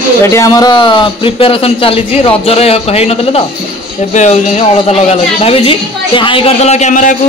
ये आमर प्रिपेरेसन चली रजरे है नतले तो एबे अलता लगा लगी भाभी जी ते हाई करदेल कैमेरा को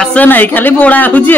आस ना खाली बोड़ा आउची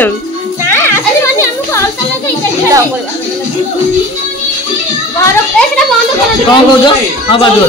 कौन कह हाँ बाजू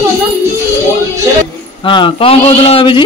हाँ कौन कहल भाभी जी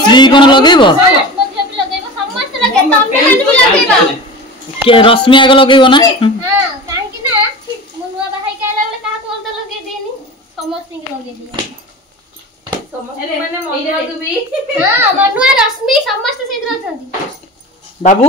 श्री कौन लगेब रश्मि आगे लगेब ना बाबू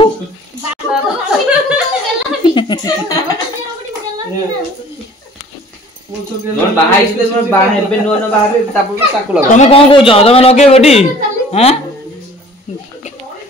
तुम कौन कौच तुम लगे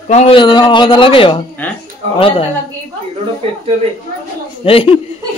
कौन कौच तुम अलता लगे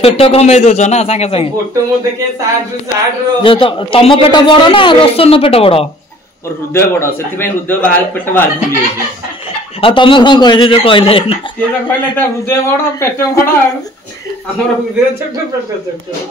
पेट कमे दौच ना सागे सागे तुम पेट बड़ ना रोशन पेट बड़ हृदय बड़ से हृदय बाहर पेट बाहर तुम कौन कह जो कहले हृदय बड़ पेट बड़ हृदय छोट पेट छोट।